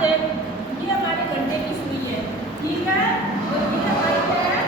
देख, ये हमारे घंटे की सुई है, ठीक है, और ये हमारी क्या है,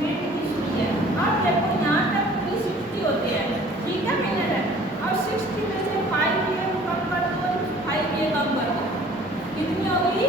मिनट की सुई है। अब देखो यहाँ तक पूरी 60 होते हैं, ठीक है मिनट है। अब 60 में से 5 ये कम कर दो, 5 ये कम कर दो, कितनी हो गई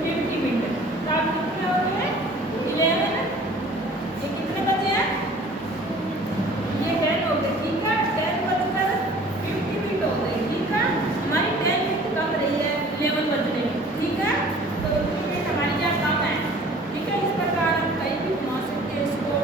50 मिनट। तो आप कितने हो गए 11, ये कितने बजे हैं, ये 10 हो गए, ठीक है। 10 बजकर 50 मिनट हो गए, ठीक है। हमारी 10 मिनट कम रही है 11 बजने में, ठीक है। तो 50 मिनट हमारी क्या कम है, ठीक है। इस प्रकार हम कहीं भी घुमा सकते हैं इसको।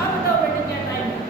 अब बताओ बेटे क्या टाइम है,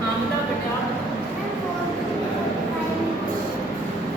हाँ बताओ बेटे आप बताओ।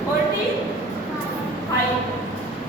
45।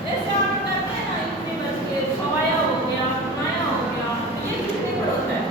जैसे आप करते हैं ना, इतने बज के सवाया हो गया, नाया हो गया, ये कितने पर होता है,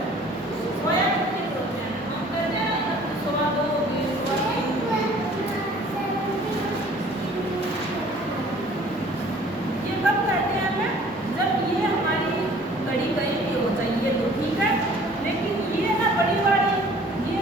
सोया कितने पर होते हैं, हम करते हैं ना, 2:15 हो गए, 2:15। ये कब करते हैं हमें, जब ये हमारी घड़ी गई हुई हो चाहिए तो, ठीक है। लेकिन ये ना बड़ी वाली, ये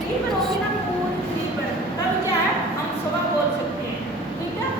3 पर होगी ना, पूरी 3 पर, तब क्या है हम सुबह बोल सकते हैं, ठीक है।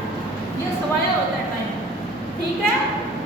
ये सवाया होता है टाइम, ठीक है।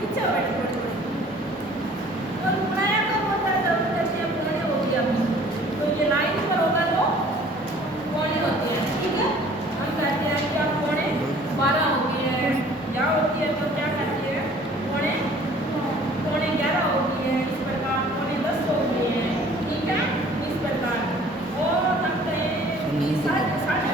पीछे बैठ